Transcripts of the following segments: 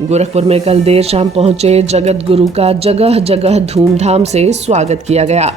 गोरखपुर में कल देर शाम पहुंचे जगत गुरु का जगह जगह धूमधाम से स्वागत किया गया।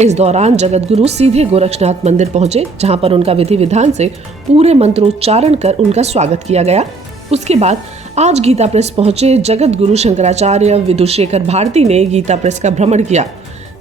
इस दौरान जगत गुरु सीधे गोरक्षनाथ मंदिर पहुंचे, जहां पर उनका विधि विधान से पूरे मंत्रोच्चारण कर उनका स्वागत किया गया। उसके बाद आज गीता प्रेस पहुंचे जगत गुरु शंकराचार्य विदुशेखर भारती ने गीता प्रेस का भ्रमण किया।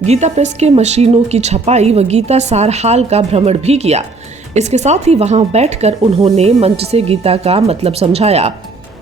गीता प्रेस के मशीनों की छपाई व गीता सार हाल का भ्रमण भी किया। इसके साथ ही वहां बैठकर उन्होंने मंच से गीता का मतलब समझाया,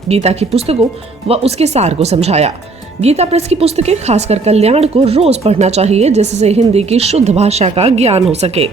गीता की पुस्तकों व उसके सार को समझाया। गीता प्रेस की पुस्तकें खासकर कल्याण को रोज पढ़ना चाहिए, जिससे हिंदी की शुद्ध भाषा का ज्ञान हो सके।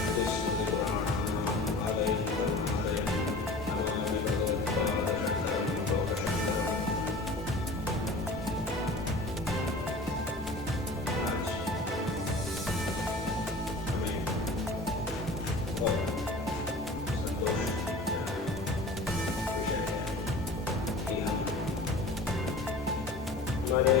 हमारे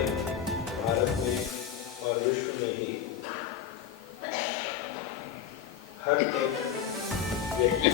भारत में और विश्व में ही हर एक व्यक्ति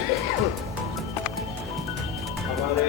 हमारे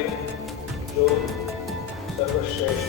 जो सर्वश्रेष्ठ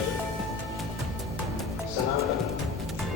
सनातन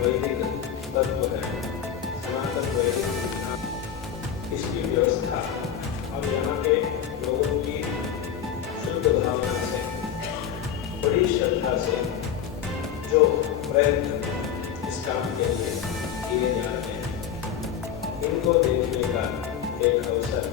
वैदिक तत्व है, सनातन वैदिक सिद्धांत, इसकी व्यवस्था और यहाँ के लोगों की शुद्ध भावना से, बड़ी श्रद्धा से जो प्रयत्न इस काम के लिए किए जा रहे हैं, इनको देखने का एक अवसर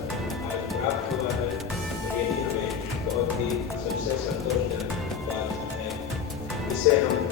आज प्राप्त हुआ है। यही हमें बहुत ही सबसे संतोषजनक बात है। इससे हमें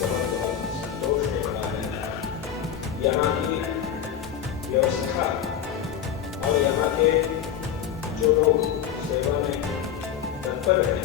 बहुत बहुत संतोष हो रहा है। यहाँ की व्यवस्था और यहाँ के जो लोग सेवा में तत्पर हैं,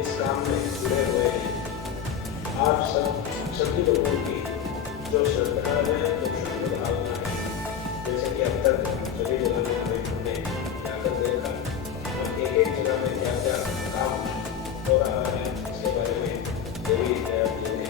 इस काम में जुड़े हुए हैं, आप सभी लोगों की जो श्रद्धा है, जो शुद्ध भावना है, जैसे कि अब तक सभी जगह में हमने जाकर देखा और एक जगह में क्या क्या काम हो रहा है, इसके बारे में देवी जी ने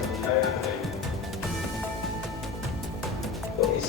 समझाया है। तो इन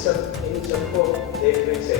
सबको देखने से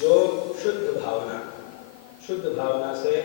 जो शुद्ध भावना से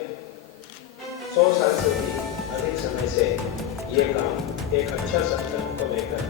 100 साल से भी अधिक समय से ये काम एक अच्छा संकल्प को लेकर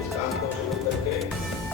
इस काम को शुरू करके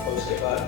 और उसके बाद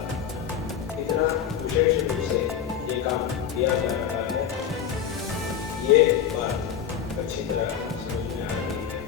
इतना विशेष रूप से ये काम किया जा रहा है, ये बात अच्छी तरह समझ में आ रही है।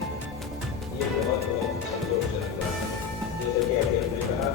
ये बहुत बहुत संतोषजनक बात है। जैसे कि अभी हमने कहा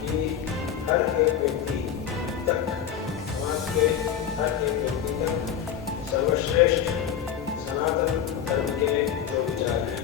कि हर एक व्यक्ति तक, समाज के हर एक व्यक्ति तक सर्वश्रेष्ठ सनातन धर्म के जो विचार हैं,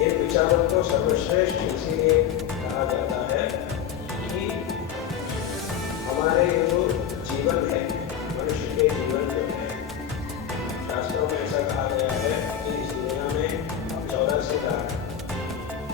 इन विचारों को सर्वश्रेष्ठ इसीलिए कहा जाता है कि हमारे जो जीवन है, मनुष्य के जीवन जो है, शास्त्रों में ऐसा कहा गया है कि इस दुनिया में 14 से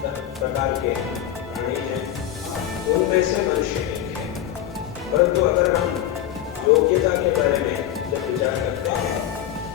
10 प्रकार के प्राणी हैं, उनमें से मनुष्य एक है। परंतु अगर हम योग्यता के बारे में जब विचार करते हैं,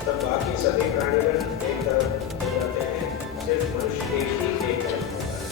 तब बाकी सभी प्राणीगण एक तरफ हो जाते हैं, सिर्फ मनुष्य एक तरफ होता है,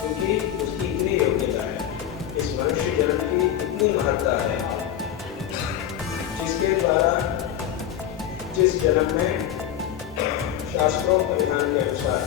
क्योंकि उसकी इतनी योग्यता है, इस मनुष्य जन्म की इतनी महत्ता है, जिसके द्वारा जिस जन्म में शास्त्रों के विधान के अनुसार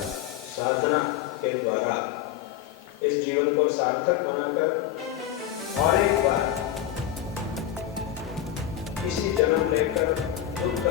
साधना के द्वारा इस जीवन को सार्थक बनाकर और एक बार किसी जन्म लेकर दुख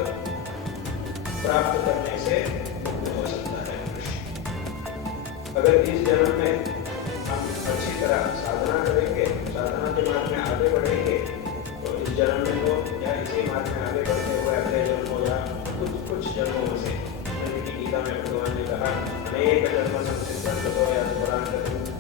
प्राप्त करने से मुक्त हो सकता है मनुष्य। अगर इस जन्म में हम अच्छी तरह साधना करेंगे, साधना के मार्ग में आगे बढ़ेंगे, तो इस जन्म में हो या इसी मार्ग में आगे बढ़ते हुए अगले जन्म हो या कुछ जन्मों से, जैसे कि गीता में भगवान ने कहा, अनेक जन्म संसिद्धं ततो याति परां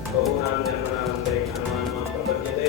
बहुनां जन्मनां ज्ञानवान् मां प्रपद्यते,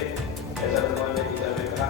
ऐसा भगवान ने गीता में कहा।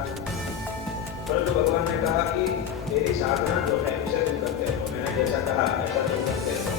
परंतु भगवान ने कहा कि मेरी साधना जो है उसे तुम करते हो, मैंने जैसा कहा ऐसा तुम करते हो,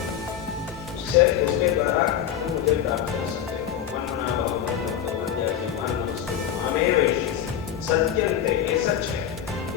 उसके द्वारा तुम मुझे प्राप्त कर सकते हो। मन मना भाव मन जैसे मन नमस्ते मामेव सत्यंते, ये सच है,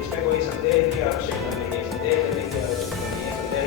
इसमें कोई संदेह की आवश्यकता नहीं है, संदेह करने की आवश्यकता नहीं है, संदेह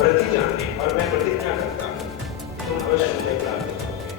प्रति जाने और मैं प्रतिज्ञा करता हूँ तुम अवश्य मुझे प्राप्त करोगे।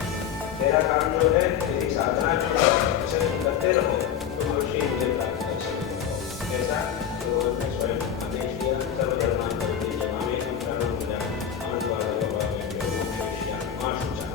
मेरा काम जो है यदि साधना जो है उसे तुम करते रहो तुम अवश्य मुझे प्राप्त कर सकते हो। ऐसा भगवान ने स्वयं आदेश दिया। सर्वधर्मान् परित्यज्य मामेकं शरणं व्रज अहं त्वा सर्वपापेभ्यो मोक्षयिष्यामि मा शुचः।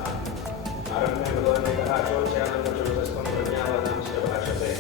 आरंभ में भगवान ने कहा चोरस्यानं चोरस्त्वं प्रज्ञावादांश्च भाषते।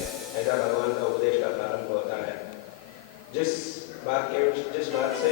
ऐसा भगवान का उपदेश का प्रारंभ होता है। जिस बात से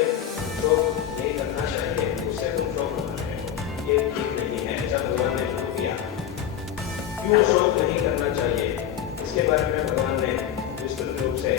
शोक नहीं करना चाहिए उससे तुम शोक कर रहे हो, ये ठीक नहीं है। ऐसा भगवान ने शुरू किया। क्यों शोक नहीं करना चाहिए इसके बारे में भगवान ने विस्तृत रूप से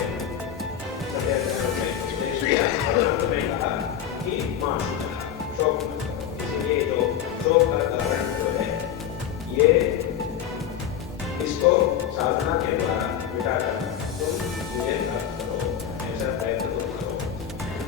उपदेश दिया और अंत में कहा कि मां शोक मत करो। इसीलिए जो शोक का कारण जो है ये इसको साधना के द्वारा मिटाकर तुम मुझे प्राप्त करो, ऐसा प्रयत्न तुम करो।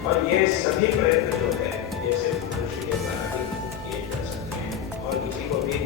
और ये सभी प्रयत्न जो है ये सिर्फ मनुष्य के द्वारा ही किए जा सकते हैं और किसी को भी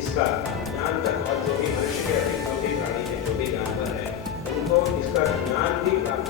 इसका ज्ञान तक, और जो भी मनुष्य के अधिक जो भी प्राणी है जो भी जानवर है उनको इसका ज्ञान भी प्राप्त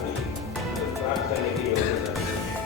करने की योग्यता नहीं है।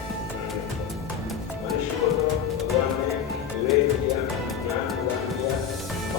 मनुष्य को तो भगवान ने विवेक दिया, ज्ञान प्रदान किया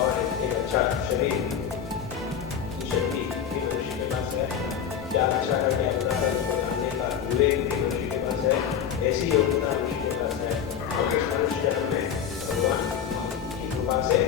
और एक अच्छा शरीर की शक्ति भी मनुष्य के पास है। क्या अच्छा है क्या बुरा है उसको जानने का विवेक भी मनुष्य के पास है। ऐसी योग्यता मनुष्य के पास है और इस मनुष्य जन्म में भगवान की कृपा से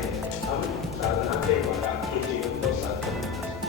हम साधना के द्वारा इस जीवन को सार्थक बना सकते हैं।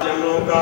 जनों का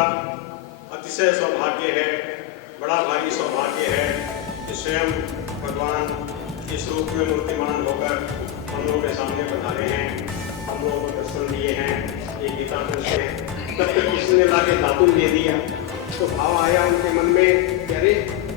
अतिशय सौभाग्य है, बड़ा भारी सौभाग्य है कि स्वयं भगवान इस रूप में मूर्तिमान होकर हम लोगों के सामने पधारे हैं, हम लोगों को दर्शन दिए हैं। ये गीता दृश्य तब तक किसी ने लाके दातुन दे दिया तो भाव आया उनके मन में कि अरे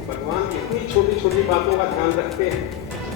भगवान इतनी छोटी छोटी बातों का ध्यान रखते हैं,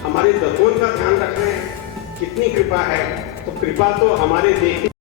हमारे दतों का ध्यान रख रहे हैं, कितनी कृपा है। तो कृपा तो हमारे देख